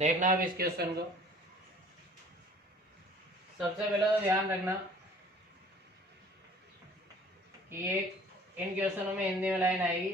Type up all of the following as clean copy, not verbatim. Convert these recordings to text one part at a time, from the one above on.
देखना अब इस क्वेश्चन को। सबसे पहले तो ध्यान रखना कि एक इन क्वेश्चनों में हिंदी में लाइन आएगी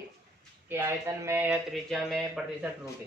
कि आयतन में या त्रिज्या में प्रतिशत त्रुटि।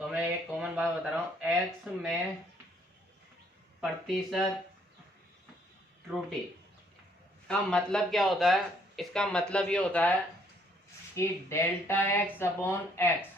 तो मैं एक कॉमन बात बता रहा हूँ, एक्स में प्रतिशत त्रुटि का मतलब क्या होता है? इसका मतलब ये होता है कि delta x upon x,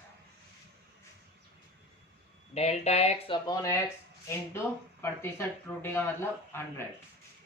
delta x upon x into प्रतिशत त्रुटि का मतलब 100,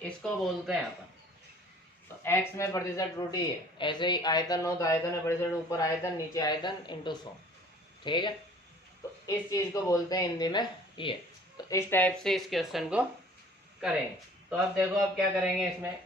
इसको बोलते हैं अपन। तो x में प्रतिशत त्रुटि है, ऐसे ही आयतन हो तो आयतन में प्रतिशत, ऊपर आयतन नीचे आयतन इंटू 100, ठीक है। तो इस चीज को बोलते हैं हिंदी में ये। तो इस टाइप से इस क्वेश्चन को करेंगे। तो अब देखो अब क्या करेंगे इसमें।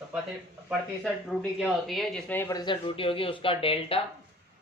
तो प्रतिशत त्रुटि क्या होती है? जिसमें भी प्रतिशत त्रुटि होगी उसका डेल्टा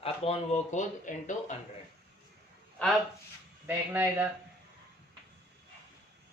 अपॉन वो खुद इंटू 100। अब देखना इधर,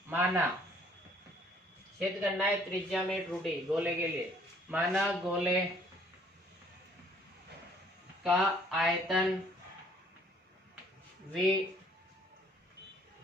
माना सिद्ध करना है त्रिज्या में त्रुटि गोले के लिए। माना गोले का आयतन v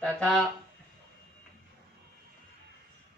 तथा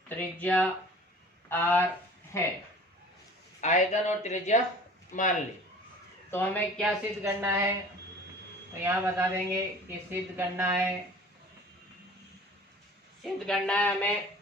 त्रिज्या r है। आयतन और त्रिज्या मान ली। तो हमें क्या सिद्ध करना है? तो यहाँ बता देंगे कि सिद्ध करना है हमें,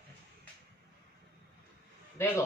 देखो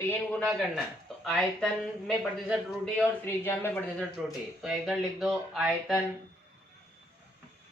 3 गुना करना है। तो आयतन में प्रतिशत त्रुटि और त्रिज्या में प्रतिशत त्रुटि। तो इधर लिख दो आयतन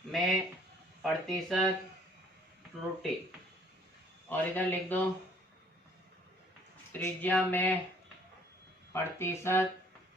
में प्रतिशत त्रुटि और इधर लिख दो त्रिज्या में प्रतिशत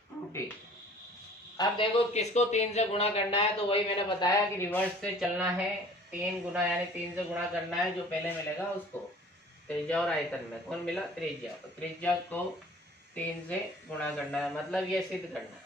त्रुटि। अब देखो किसको 3 से गुणा करना है, तो वही मैंने बताया कि रिवर्स से चलना है। 3 गुना यानी 3 से गुणा करना है, जो पहले मिलेगा उसको। त्रिज्या और आयतन में कौन मिला? त्रिज्या। तो त्रिज्या को 3 से गुणा करना है, मतलब ये सिद्ध करना है।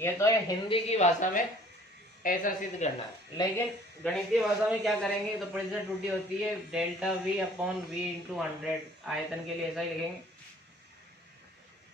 ये तो है हिंदी की भाषा में ऐसा सिद्ध करना है, लेकिन गणितीय भाषा में क्या करेंगे? तो प्रतिशत त्रुटि होती है delta V upon V into 100। आयतन के लिए ऐसा ही लिखेंगे।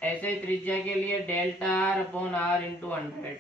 ऐसे ही त्रिज्या के लिए delta R upon R into 100।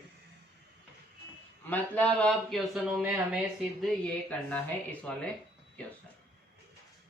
मतलब अब क्वेश्चनों में हमें सिद्ध ये करना है, इस वाले क्वेश्चन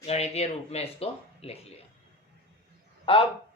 गणितीय रूप में इसको लिख लिया। अब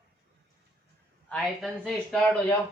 आयतन से स्टार्ट हो जाओ।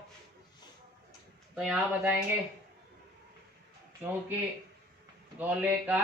तो यहाँ बताएंगे क्योंकि गोले का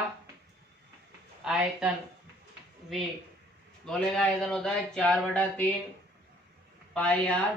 आयतन v, गोले का आयतन होता है 4/3 पाई आर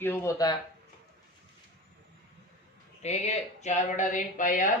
क्यूब होता है, ठीक है। 4/3 पाई आर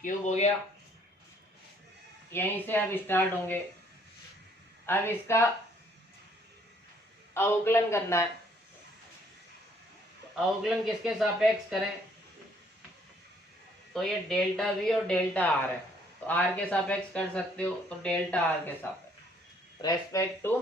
क्यूब हो गया। यहीं से अब स्टार्ट होंगे। अब इसका अवकलन करना है। तो अवकलन किसके सापेक्ष करें? तो ये डेल्टा वी और डेल्टा आर है, तो आर के सापेक्ष कर सकते हो। तो डेल्टा आर के सापेक्ष रेस्पेक्ट टू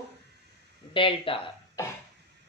डेल्टा आर।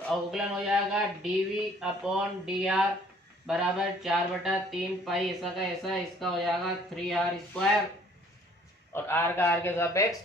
तो अवकलन हो जाएगा dv अपॉन dr बराबर 4/3 पाई ऐसा का ऐसा, इसका हो जाएगा 3r² और r का r के सापेक्ष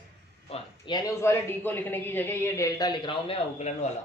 1। यानी उस वाले d को लिखने की जगह ये डेल्टा लिख रहा हूं मैं, अवकलन वाला,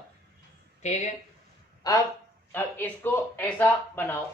ठीक है। अब इसको ऐसा बनाओ।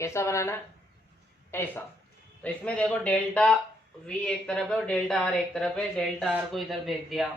कैसा बनाना? ऐसा। तो इसमें देखो डेल्टा v एक तरफ है और डेल्टा r एक तरफ है। डेल्टा r को इधर भेज दिया,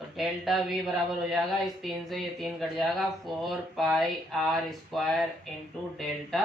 तो डेल्टा v बराबर हो जाएगा, इस 3 से ये 3 कट जाएगा, 4 pi r² into delta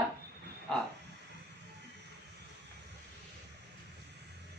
r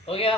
हो गया।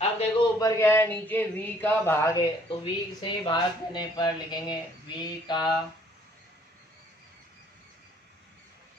अब देखो ऊपर क्या है, नीचे v का भाग है, तो v से भाग देने पर लिखेंगे v का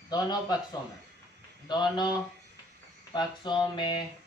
दोनों पक्षों में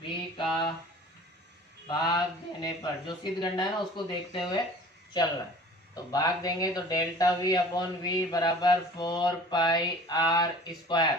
v का भाग देने पर, जो सिद्ध करना है ना उसको देखते हुए चलना है। तो भाग देंगे तो डेल्टा वी अपॉन वी बराबर 4 pi r²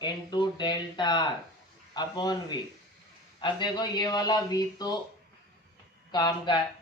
into delta R upon V. अब देखो ये वाला v तो काम का है,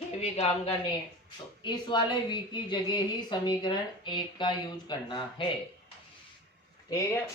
ये भी काम का नहीं है, तो इस वाले v की जगह ही समीकरण 1 का यूज करना है, ठीक है।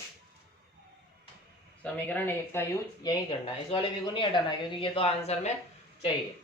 समीकरण 1 का यूज यही करना है, इस वाले v को नहीं हटाना क्योंकि ये तो आंसर में चाहिए।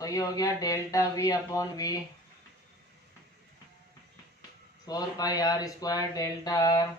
तो ये हो गया delta v upon V 4πr² delta r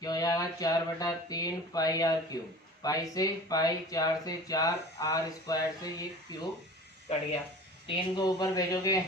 क्या हो जाएगा 4/3 पाई आर क्यूब। पाई से पाई, 4 से 4, r² से ये क्यूब कट गया। 3 को ऊपर भेजोगे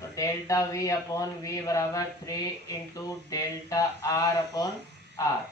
तो डेल्टा v अपॉन वी बराबर 3 into delta r upon r।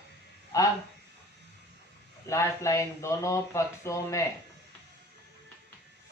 अब लास्ट लाइन, दोनों पक्षों में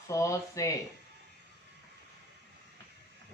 100 से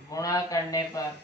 गुणा करने पर,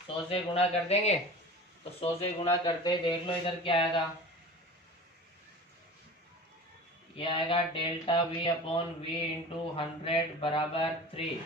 100 से गुणा कर देंगे तो 100 से गुणा करते देख लो इधर क्या आएगा, ये आएगा delta v upon V into 100 बराबर 3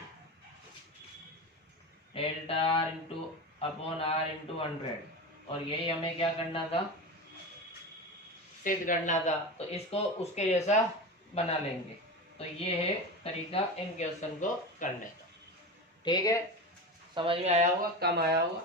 delta r into upon r into 100। और यही हमें क्या करना था, सिद्ध करना था। तो इसको उसके जैसा बना लेंगे। तो ये है तरीका इन क्वेश्चन को करने का। ठीक है, समझ में आया होगा, कम आया होगा।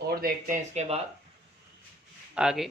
और देखते हैं इसके बाद आगे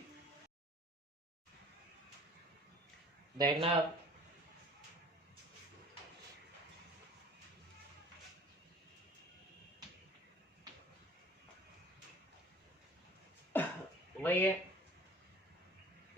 देखना। वही है,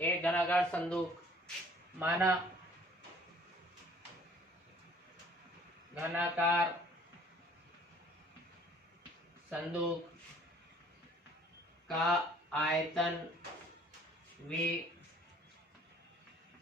एक घनाकार संदूक माना, घनाकार संदूक का आयतन v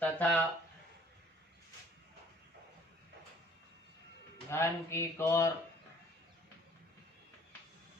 तथा घन की कोर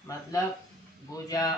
मतलब भुजा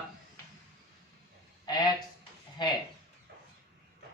x है।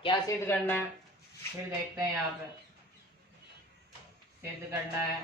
क्या सिद्ध करना है, फिर देखते हैं। यहाँ पे सिद्ध करना है,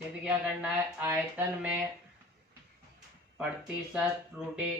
सिद्ध क्या करना है, आयतन में प्रतिशत त्रुटि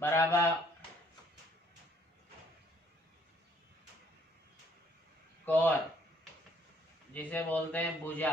बराबर कोर, जिसे बोलते हैं भुजा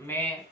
में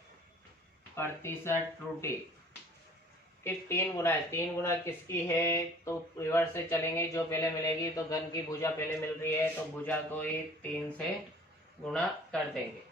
प्रतिशत त्रुटि कि 3 गुना है। 3 गुना किसकी है, तो रिवर्स से चलेंगे, जो पहले मिलेगी तो घन की भुजा पहले मिल रही है तो भुजा को ही 3 से गुणा कर देंगे।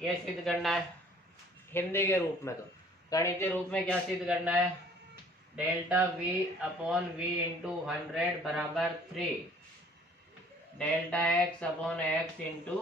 ये सिद्ध करना है हिंदी के रूप में। तो गणितीय रूप में क्या सिद्ध करना है, delta v upon V into 100 बराबर 3 delta x upon x into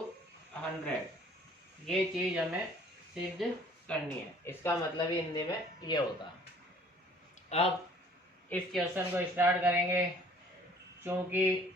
100। ये चीज हमें सिद्ध करनी है। इसका मतलब ही हिंदी में ये होता है। अब इस क्वेश्चन को स्टार्ट करेंगे। चूंकि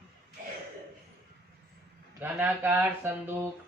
घनाकार संदूक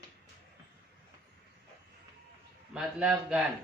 मतलब घन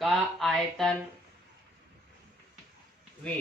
का आयतन v,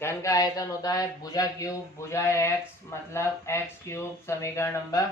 घन का आयतन होता है भुजा क्यूब, भुजा x मतलब x क्यूब, समीकरण नंबर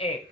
1।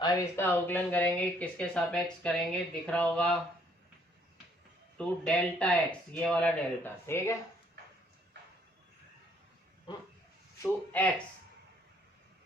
अब इसका अवकलन करेंगे, किसके सापेक्ष करेंगे, दिख रहा होगा, टू डेल्टा x, ये वाला डेल्टा, ठीक है, टू x,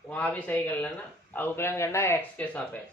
वहां भी सही कर लेना, अवकलन करना है x के सापेक्ष।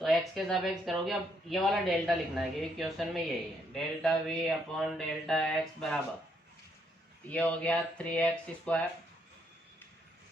तो x के सापेक्ष करोगे, अब ये वाला डेल्टा लिखना है क्योंकि क्वेश्चन में यही है, delta v upon delta x बराबर, ये हो गया 3x²।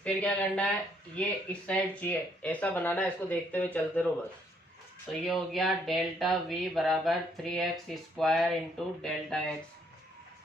फिर क्या करना है, ये इस साइड चाहिए, ऐसा बनाना है, इसको देखते हुए चलते रहो बस। तो ये हो गया डेल्टा v बराबर 3x² इंटू डेल्टा x।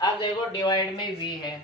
अब देखो डिवाइड में v है,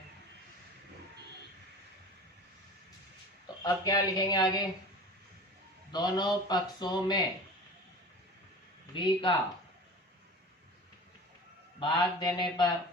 तो अब क्या लिखेंगे आगे, दोनों पक्षों में v का भाग देने पर,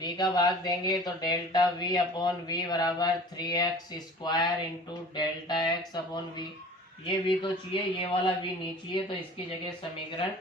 v का भाग देंगे तो डेल्टा v अपॉन v बराबर 3x² into delta x upon v। ये v तो चाहिए, ये वाला v नहीं चाहिए, तो इसकी जगह समीकरण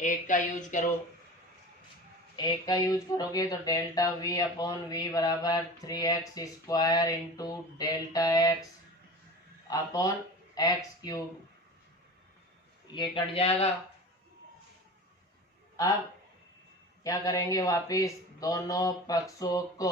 1 का यूज करो। 1 का यूज करोगे तो डेल्टा v अपॉन v बराबर 3x² into delta x upon x³, ये कट जाएगा। अब क्या करेंगे, वापिस दोनों पक्षों को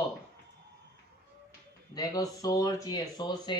देखो 100 चाहिए, 100 से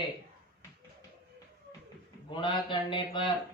गुणा करने पर,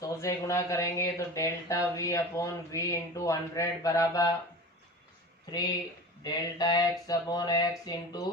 100 से गुणा करेंगे तो delta v upon v into 100 बराबर 3 delta x upon x into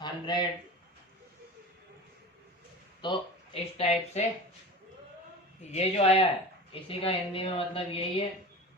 100। तो इस टाइप से ये जो आया है इसी का हिंदी में मतलब यही है।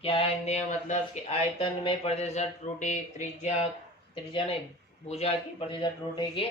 क्या है हिंदी में मतलब कि आयतन में प्रतिशत त्रुटि त्रिज्या त्रिज्या नहीं भुजा की प्रतिशत त्रुटि के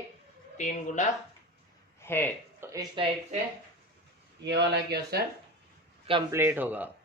3 गुना है। तो इस टाइप से ये वाला क्वेश्चन कंप्लीट होगा।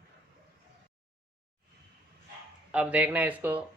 अब देखना है इसको,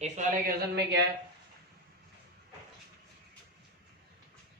इस वाले क्वेश्चन में क्या है,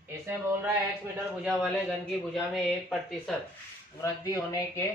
इसे बोल रहा है x मीटर भुजा वाले घन की भुजा में 1% वृद्धि होने के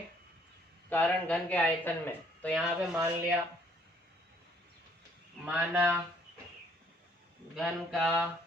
कारण घन के आयतन में। तो यहाँ पे मान लिया, माना घन का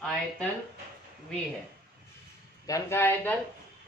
आयतन v है, घन का आयतन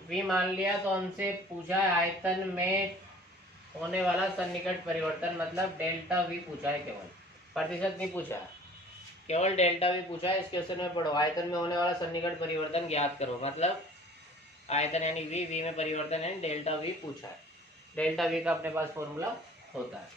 v मान लिया। तो हमसे पूछा है आयतन में होने वाला सन्निकट परिवर्तन मतलब डेल्टा v पूछा है, केवल प्रतिशत नहीं पूछा है, केवल डेल्टा v पूछा है। इस क्वेश्चन में पढ़ो आयतन में होने वाला सन्निकट परिवर्तन ज्ञात करो, मतलब आयतन यानी v में परिवर्तन है, डेल्टा v पूछा है। डेल्टा v का अपने पास फॉर्मूला होता है।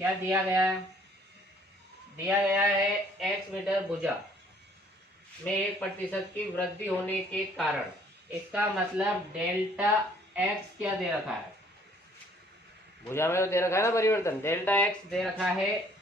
क्या दिया गया है, दिया गया है x मीटर भुजा में 1% की वृद्धि होने के कारण, इसका मतलब डेल्टा x क्या दे रखा है, भुजा में दे रखा है ना परिवर्तन, डेल्टा x दे रखा है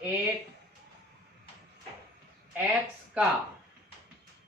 1x का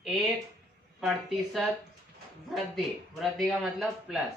1% वृद्धि, वृद्धि का मतलब प्लस,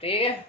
ठीक है,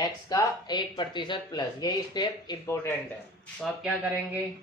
x का 1% प्लस, ये स्टेप इम्पोर्टेंट है। तो अब क्या करेंगे,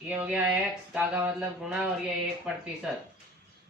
ये हो गया x का मतलब गुना और ये 1%,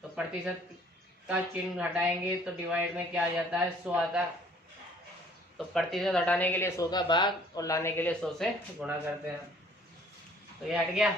तो प्रतिशत का चिन्ह हटाएंगे तो डिवाइड में क्या आ जाता है 100 आता है। तो प्रतिशत हटाने के लिए 100 का भाग और लाने के लिए 100 से गुणा करते हैं, तो ये हट गया।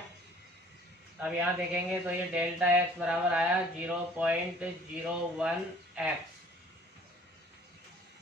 अब यहाँ देखेंगे तो ये डेल्टा x बराबर आया 0.01x।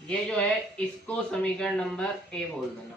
ये जो है इसको समीकरण नंबर ए बोल देना,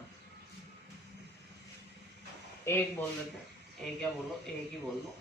एक बोल देते हैं, ए क्या बोलो, एक ही बोल दो।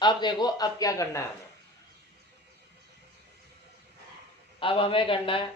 अब देखो अब क्या करना है हमें, अब हमें करना है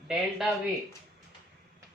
डेल्टा वी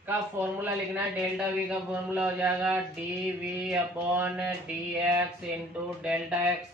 का फॉर्मूला लिखना है। डेल्टा वी का फॉर्मूला हो जाएगा D V upon D X into delta X.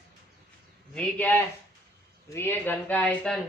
V क्या है, वी है घन का आयतन,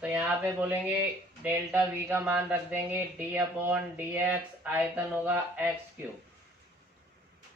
तो यहाँ पे बोलेंगे डेल्टा वी का मान रख देंगे डी अपॉन डी एक्स, आयतन होगा x cube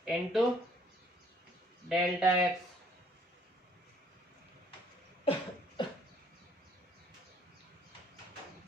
into delta x.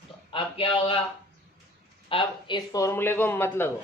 तो अब क्या होगा, अब इस फॉर्मूले को मत लगो,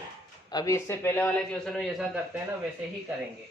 अभी इससे पहले वाले क्वेश्चन में जैसा करते हैं ना वैसे ही करेंगे।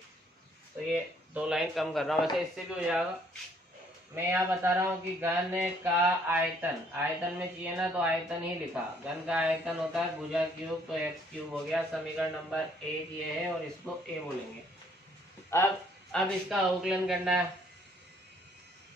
तो ये 2 लाइन कम कर रहा हूँ, वैसे इससे भी हो जाएगा। मैं यहाँ बता रहा हूँ कि घन का आयतन, आयतन में चाहिए ना तो आयतन ही लिखा, घन का आयतन होता है भुजा क्यूब, तो एक्स क्यूब हो गया। समीकरण नंबर 1 ये है और इसको ए बोलेंगे। अब इसका अवकलन करना है,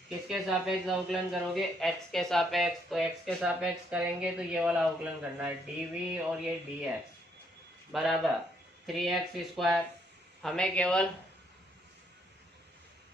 किसके सापेक्ष अवकलन करोगे, x के सापेक्ष। तो x के सापेक्ष करेंगे तो ये वाला अवकलन करना है dv और ये dx बराबर 3x²। हमें केवल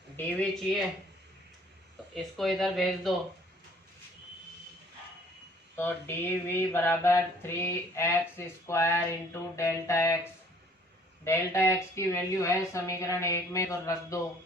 dv चाहिए तो इसको इधर भेज दो, तो dv बराबर 3x² into delta x. Delta x की वैल्यू है समीकरण 1 में तो रख दो,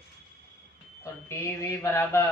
तो dv बराबर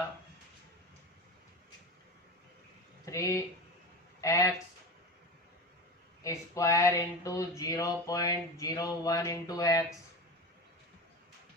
3x² इंटू 0.01 इंटू एक्स।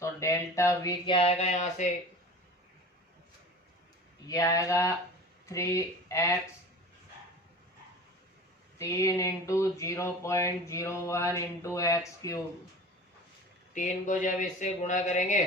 तो डेल्टा v क्या आएगा यहाँ से, ये आएगा 3x 3 into 0.01 into x cube. 3 को जब इससे गुणा करेंगे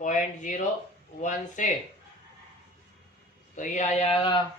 0.01 से तो ये आ जाएगा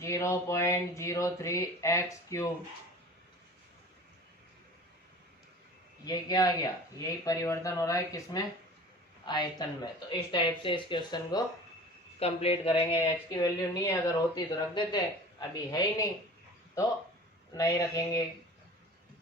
0.03 एक्स क्यूब। ये क्या आ गया, यही परिवर्तन हो रहा है किसमें, आयतन में। तो इस टाइप से इस क्वेश्चन को कंप्लीट करेंगे। एक्स की वैल्यू नहीं है, अगर होती तो रख देते, अभी है ही नहीं तो नहीं रखेंगे।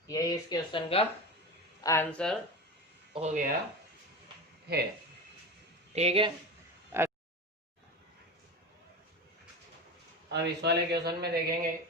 यही इस क्वेश्चन का आंसर हो गया है। ठीक है, अब इस वाले क्वेश्चन में देखेंगे।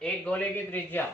एक गोले की त्रिज्या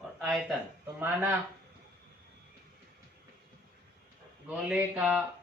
और आयतन, तो माना गोले का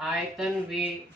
आयतन भी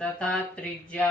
तथा त्रिज्या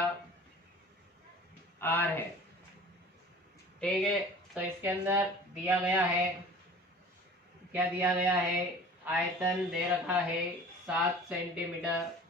आर है। ठीक है, तो इसके अंदर दिया गया है, क्या दिया गया है, आयतन दे रखा है 7 सेंटीमीटर,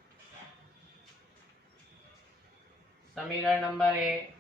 समीकरण नंबर है,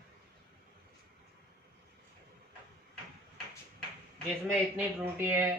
जिसमें इतनी त्रुटि है,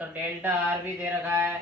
तो डेल्टा आर भी दे रखा है,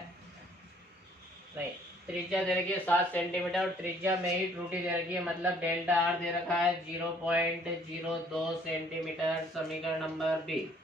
नहीं त्रिज्या दे रखी है 7 सेंटीमीटर और त्रिज्या में ही त्रुटि दे रखी है, मतलब डेल्टा आर दे रखा है 0.02 सेंटीमीटर, समीकरण नंबर बी।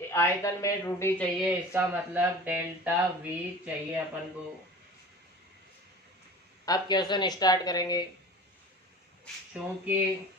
आयतन में त्रुटि चाहिए, इसका मतलब डेल्टा वी चाहिए अपन को। अब क्वेश्चन स्टार्ट करेंगे। चूंकि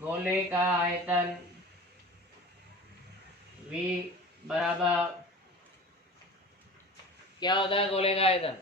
गोले का आयतन वी बराबर, क्या होता है गोले का आयतन,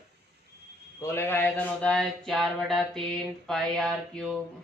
गोले का आयतन होता है 4/3 पाई आर क्यूब,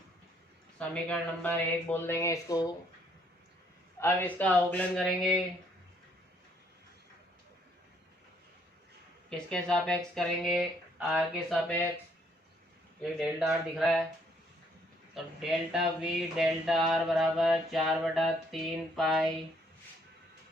समीकरण नंबर 1 बोल देंगे इसको। अब इसका अवकलन करेंगे, किसके सापेक्ष करेंगे, आर के सापेक्ष। ये डेल्टा आर दिख रहा है, तो डेल्टा वी डेल्टा आर बराबर 4/3 पाई,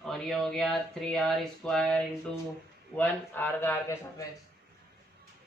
और ये हो गया 3r² इंटू 1, आर का आर के सापेक्ष,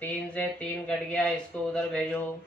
3 से 3 कट गया, इसको उधर भेजो,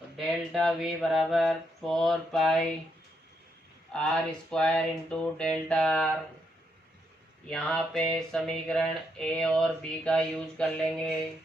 तो डेल्टा वी बराबर 4 pi r² into delta are. यहाँ पे समीकरण ए और बी का यूज कर लेंगे।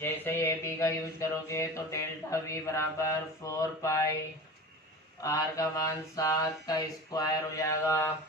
जैसे ही ए बी का यूज करोगे तो डेल्टा वी बराबर 4 पाई, आर का मान 7 का स्क्वायर हो जाएगा,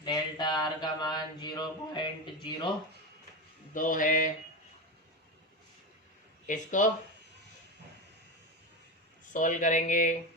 डेल्टा आर का मान 0.02 है। इसको सोल्व करेंगे,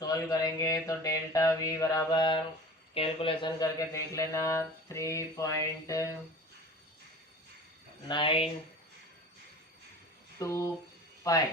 सोल्व करेंगे तो डेल्टा वी बराबर, कैलकुलेशन करके देख लेना, 3.92 पाई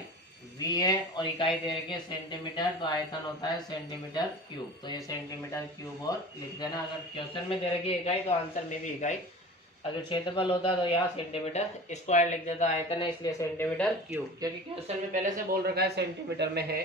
वी है, और इकाई दे रखी है सेंटीमीटर, तो आयतन होता है सेंटीमीटर क्यूब, तो ये सेंटीमीटर क्यूब और लिख देना। अगर क्वेश्चन में दे रखी है इकाई तो आंसर में भी इकाई, अगर क्षेत्रफल होता तो यहाँ सेंटीमीटर स्क्वायर लिख देता, आयतन है इसलिए सेंटीमीटर क्यूब, क्योंकि क्वेश्चन में पहले से बोल रखा है सेंटीमीटर में है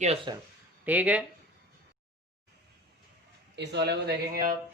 क्वेश्चन। ठीक है, इस वाले को देखेंगे आप।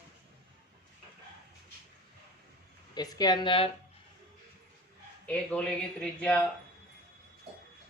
इसके अंदर एक गोले की त्रिज्या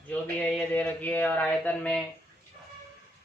जो भी है ये दे रखी है, और आयतन में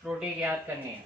त्रुटि ज्ञात करनी है,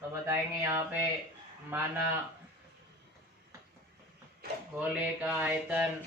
तो बताएंगे यहाँ पे, माना गोले का आयतन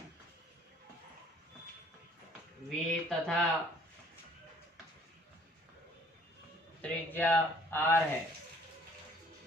v तथा त्रिज्या r है,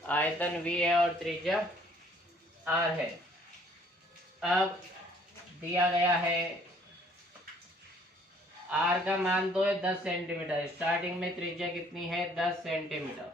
आयतन v है और त्रिज्या r है। अब दिया गया है r का मान तो है 10 सेंटीमीटर, स्टार्टिंग में त्रिज्या कितनी है 10 सेंटीमीटर,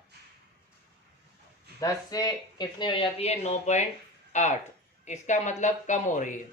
10 से कितनी हो जाती है 9.8, इसका मतलब कम हो रही है।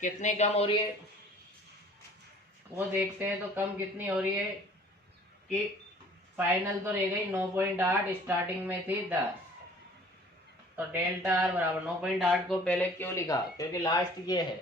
कितनी कम हो रही है वो देखते हैं, तो कम कितनी हो रही है कि फाइनल तो रह गई 9.8, स्टार्टिंग में थी 10, तो डेल्टा आर बराबर 9.8 को पहले क्यों लिखा, क्योंकि लास्ट ये है,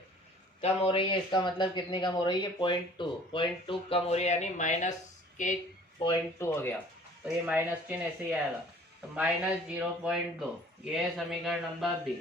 कम हो रही है, इसका मतलब कितनी कम हो रही है 0.2 कम हो रही है, यानी माइनस के 0.2 हो गया, तो ये माइनस चिन्ह ऐसे ही आएगा, तो -0.2, ये है समीकरण नंबर बी।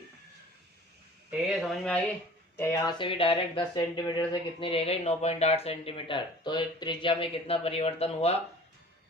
ठीक है, समझ में आई। तो यहाँ से भी डायरेक्ट 10 सेंटीमीटर से कितनी रह गई 9.8 सेंटीमीटर, तो त्रिज्या में कितना परिवर्तन हुआ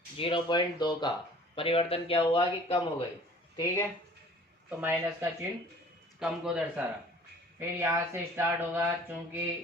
0.2 का परिवर्तन क्या हुआ कि कम हो गई। ठीक है, तो माइनस का चिन्ह कम को दर्शा रहा। फिर यहाँ से स्टार्ट होगा, चूंकि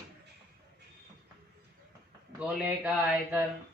गोले का आयतन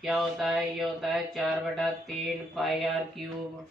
क्या होता है, ये होता है 4/3 पाई आर क्यूब,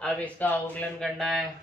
अब इसका अवकलन करना है।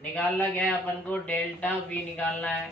निकालना क्या है अपन को, डेल्टा वी निकालना है।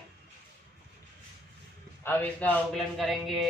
अब इसका अवकलन करेंगे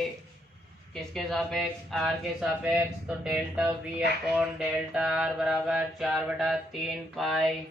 किसके सापेक्ष, आर के सापेक्ष। तो delta V upon delta R बराबर 4/3 पाई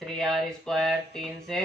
3r²। 3 से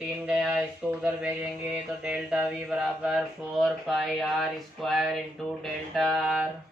3 गया, इसको उधर भेजेंगे तो डेल्टा वी बराबर 4 pi r² into delta are.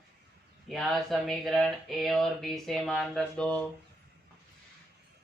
यहाँ समीकरण ए और बी से मान रख दो।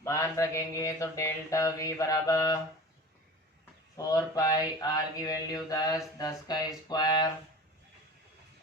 मान रखेंगे तो डेल्टा वी बराबर 4 पाई आर की वैल्यू 10, 10 का स्क्वायर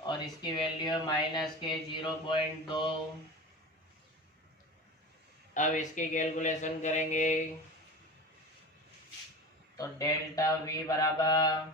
और इसकी वैल्यू माइनस के 0.2। अब इसकी कैलकुलेशन करेंगे तो डेल्टा वी बराबर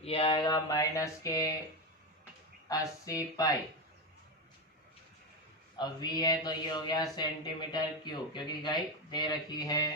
ये आएगा माइनस के 80 पाई। अब वी है तो ये हो गया सेंटीमीटर क्यूब, क्योंकि इकाई दे रखी है।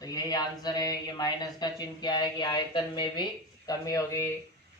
तो यही आंसर है। ये माइनस का चिन्ह क्या है कि आयतन में भी कमी होगी।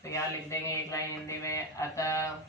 तो यहाँ लिख देंगे एक लाइन हिंदी में, अतः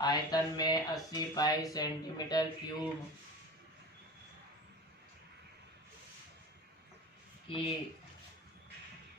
आयतन में 80 पाई सेंटीमीटर क्यूब की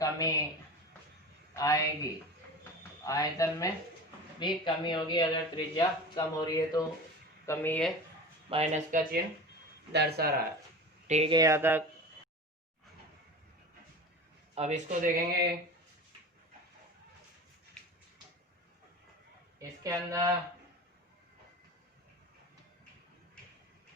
कमी आएगी। आयतन में भी कमी होगी, अगर त्रिज्या कम हो रही है तो कमी है, माइनस का चिन्ह दर्शा रहा है। ठीक है, यहाँ तक। अब इसको देखेंगे, इसके अंदर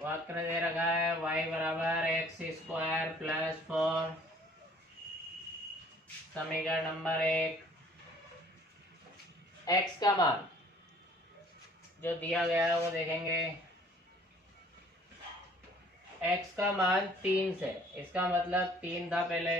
वक्र दे रखा है y बराबर x² प्लस 4। समीकरण नंबर 1, x का मान जो दिया गया है वो देखेंगे। x का मान 3 से, इसका मतलब 3 था पहले।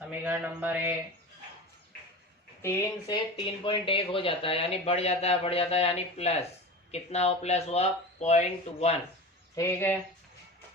समीकरण नंबर 1, 3 से 3.1 हो जाता है, यानी बढ़ जाता है यानी प्लस। कितना हो प्लस हुआ, 0.1। ठीक है,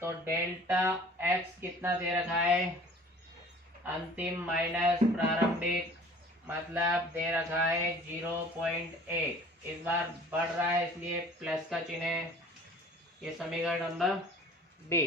तो डेल्टा x कितना दे रखा है, अंतिम माइनस प्रारंभिक, मतलब दे रखा है 0.1। इस बार बढ़ रहा है इसलिए प्लस का चिन्ह है। ये समीकरण नंबर बी।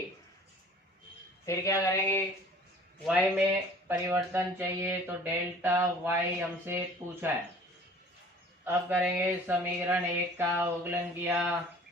फिर क्या करेंगे, y में परिवर्तन चाहिए तो डेल्टा y हमसे पूछा है। अब करेंगे समीकरण 1 का अवकलन किया,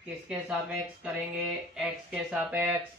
किसके सापेक्ष करेंगे, x के सापेक्ष।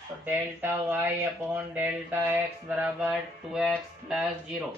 तो delta y upon delta x बराबर 2x प्लस 0।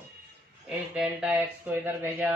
इस डेल्टा x को इधर भेजा,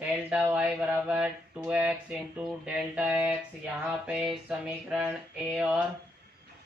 डेल्टा y बराबर 2x इंटू डेल्टा x। यहाँ पे समीकरण a और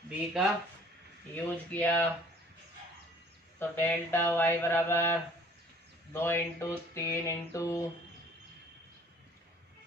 b का यूज किया तो डेल्टा y बराबर 2 इंटू 3 इंटू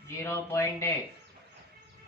0.1।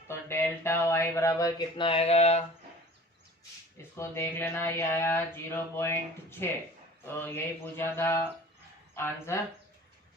तो डेल्टा y बराबर कितना आएगा, इसको देख लेना, ये आया 0.6। तो यही पूछा था, आंसर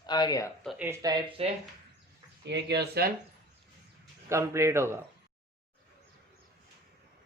आ गया। तो इस टाइप से ये क्वेश्चन कंप्लीट होगा।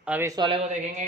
अब इस वाले को देखेंगे,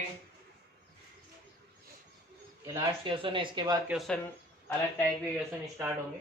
ये लास्ट क्वेश्चन है। इसके बाद क्वेश्चन अलग टाइप के क्वेश्चन स्टार्ट होंगे।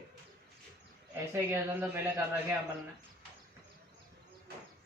ऐसे क्वेश्चन तो पहले कर रखे अपन ने।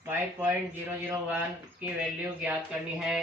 5.001 की वैल्यू ज्ञात करनी है।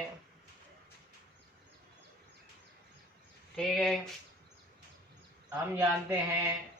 ठीक है, हम जानते हैं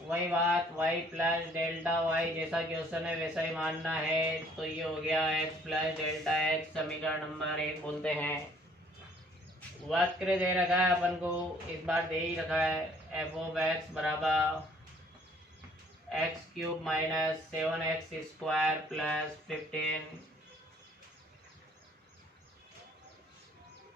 वही बात, y प्लस डेल्टा y जैसा क्वेश्चन है वैसा ही मानना है। तो ये हो गया x प्लस डेल्टा x, समीकरण नंबर 1 बोलते हैं। वक्र दे रखा है अपन को, इस बार दे ही रखा है, f ऑफ x बराबर x³ minus 7x² plus 15।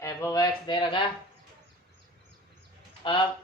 f of x दे रखा। अब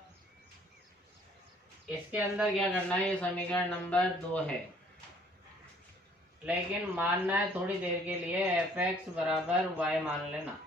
इसके अंदर क्या करना है, ये समीकरण नंबर 2 है, लेकिन मानना है थोड़ी देर के लिए fx बराबर y मान लेना।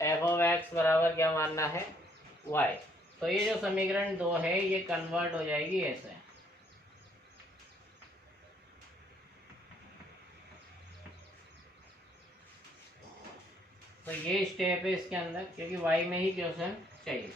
एफ ऑफ एक्स बराबर क्या मानना है, वाई। तो ये जो समीकरण 2 है ये कन्वर्ट हो जाएगी ऐसे। तो ये स्टेप है इसके अंदर, क्योंकि वाई में ही क्वेश्चन चाहिए।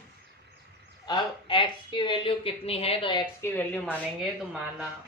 अब x की वैल्यू कितनी है, तो x की वैल्यू मानेंगे तो माना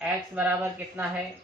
x बराबर कितना है,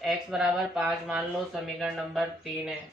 x बराबर 5 मान लो, समीकरण नंबर 3 है।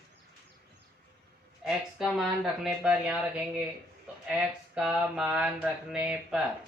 x का मान रखने पर यहाँ रखेंगे, तो x का मान रखने पर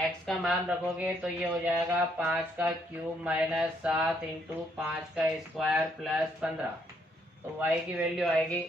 x का मान रखोगे तो ये हो जाएगा 5 का क्यूब माइनस 7 इंटू 5 का स्क्वायर प्लस 15। तो y की वैल्यू आएगी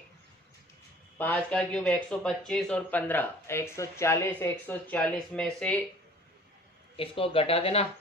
5 का क्यूब 125 और 15 140। 140 में से इसको घटा देना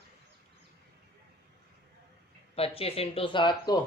25 इंटू 7 को,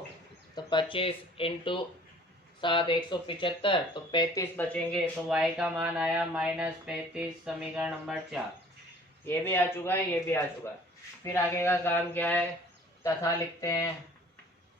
तो 25 इंटू 7 175, तो 35 बचेंगे। तो y का मान आया -35, समीकरण नंबर 4। ये भी आ चुका है, ये भी आ चुका है। फिर आगे का काम क्या है, तथा लिखते हैं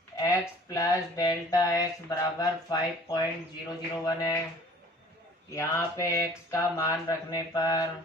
x प्लस डेल्टा एक्स बराबर 5.001 है। यहाँ पे x का मान रखने पर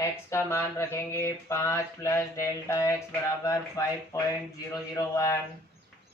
x का मान रखेंगे 5 प्लस डेल्टा एक्स बराबर 5.001।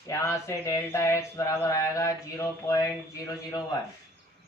यहाँ से डेल्टा एक्स बराबर आएगा 0.001।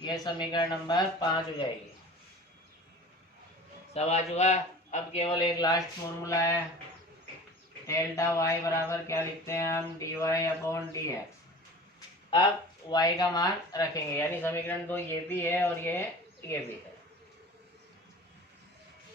ये समीकरण नंबर 5 हो जाएगी। सब आ चुका। अब केवल एक लास्ट फॉर्मूला है, डेल्टा वाई बराबर क्या लिखते हैं हम, D Y upon D X. अब y का मान रखेंगे, यानी समीकरण 2 ये भी है और ये भी है,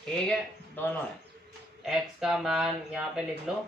ठीक है, दोनों है। x का मान यहाँ पे लिख लो,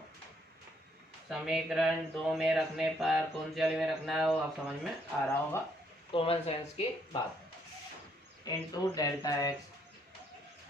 समीकरण 2 में रखने पर कौन से वाले में रखना है वो आप समझ में आ रहा होगा, कॉमन सेंस की बात, इनटू डेल्टा एक्स।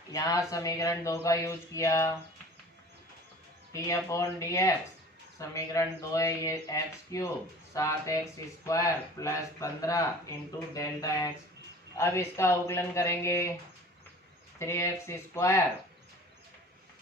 यहाँ समीकरण 2 का यूज किया, p अपॉन डी एक्स, समीकरण 2 है ये x cube 7x square plus 15 into delta x. अब इसका अवकलन करेंगे, 3x स्क्वायर,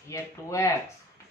ये 2x,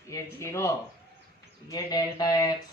ये 0, ये डेल्टा एक्स।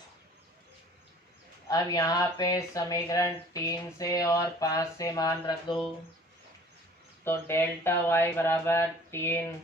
अब यहाँ पे समीकरण 3 से और 5 से मान रख दो, तो डेल्टा वाई बराबर 3,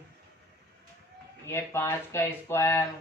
ये 5 का स्क्वायर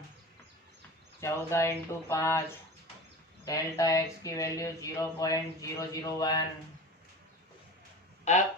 14 इंटू 5, डेल्टा एक्स की वैल्यू 0.001। अब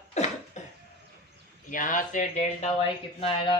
यहाँ से डेल्टा वाई कितना आएगा,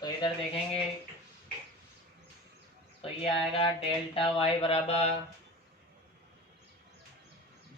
तो इधर देखेंगे तो ये आएगा डेल्टा वाई बराबर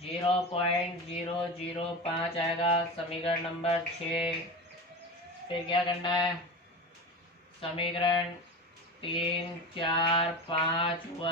0.005 आएगा, समीकरण नंबर 6। फिर क्या करना है, समीकरण 3, 4, 5 व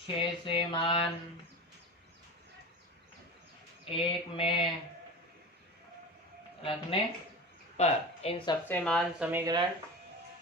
6 से मान 1 में रखने पर, इन सबसे मान समीकरण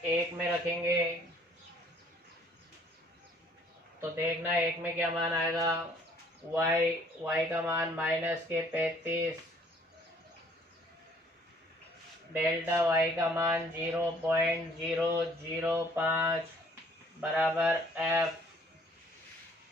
1 में रखेंगे तो देखना 1 में क्या मान आएगा, y का मान -35, डेल्टा y का मान 0.005 बराबर f,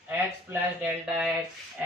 x plus delta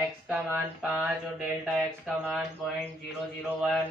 x का मान 5 और डेल्टा x का मान 0.001।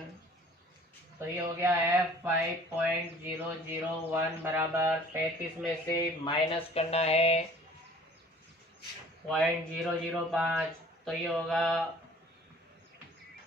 तो ये हो गया f 5.001 बराबर 35 में से माइनस करना है 0.005, तो ये होगा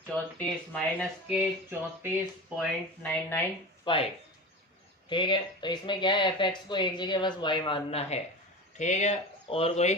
34 माइनस के 34.995। ठीक है, तो इसमें क्या है, एफ एक्स को एक जगह बस वाई मानना है, ठीक है, और कोई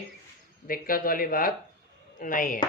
दिक्कत वाली बात नहीं है।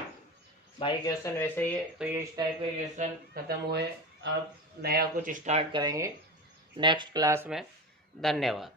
बाकी क्वेश्चन वैसे ही है। तो ये इस टाइप के क्वेश्चन ख़त्म हुए, अब नया कुछ स्टार्ट करेंगे नेक्स्ट क्लास में। धन्यवाद।